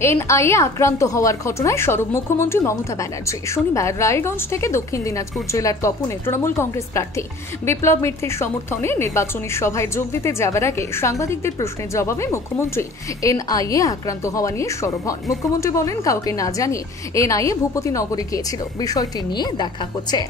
NIA আক্রান্ত হওয়ার ঘটনায় সরব মুখ্যমন্ত্রী মমতা ব্যানার্জি। শনিবার রায়গঞ্জ থেকে দক্ষিণ দিনাজপুর জেলার তপনে তৃণমূল কংগ্রেস প্রার্থী বিপ্লব মিত্রের সমর্থনে নির্বাচনী সভায় যোগ দিতে যাবার আগে সাংবাদিকদের প্রশ্নের জবাবে মুখ্যমন্ত্রী এনআইএ আক্রান্ত হওয়া নিয়ে সরব হন। মুখ্যমন্ত্রী বলেন, কাউকে না জানিয়ে এনআইএ ভূপতিনগরে গিয়েছিল, বিষয়টি নিয়ে দেখা হচ্ছে।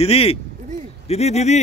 दीदी दीदी दीदी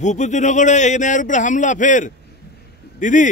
ভূপতিনগরে এনআইএর উপরে হামলা ফের। দিদি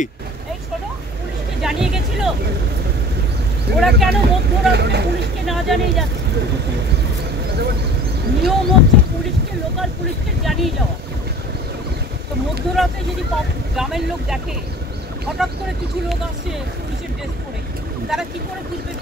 এই ছোট পুলিশকে জানিয়ে গেছিল, ওরা কেন মধ্যরাত্রে পুলিশকে না জানিয়ে যাচ্ছে? নিয়ম হচ্ছে পুলিশকে, লোকাল পুলিশকে জানিয়ে যাওয়া। তো মধ্যরাতে যদি গ্রামের লোক দেখে হঠাৎ করে কিছু লোক আসছে পুলিশের ড্রেস পরে, তারা কি করে বুঝবে?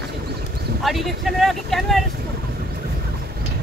আর ইলেকশনের আগে কেন অ্যারেস্ট করবে?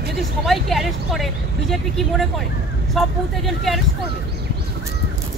যদি সবাইকে অ্যারেস্ট করে, বিজেপি কি মনে করে সব বুথ এজেন্টকে অ্যারেস্ট করবে,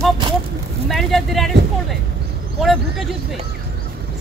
সব ভোট ম্যানেজারদের অ্যারেস্ট করবে, পরে ভোটে জিতবে?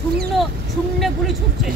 শূন্য শূন্য গুলি ছুটছে।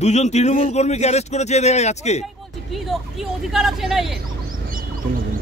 দুজন তৃণমূল কর্মীকে অ্যারেস্ট করেছে এনআইএ আজকে। বলছি কি অধিকার আছে এনআইএ?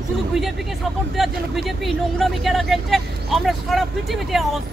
শুধু বিজেপিকে সাপোর্ট দেওয়ার জন্য। বিজেপি নোংরামি খেলা খেলছে, আমরা সারা পৃথিবীতে আওয়াজ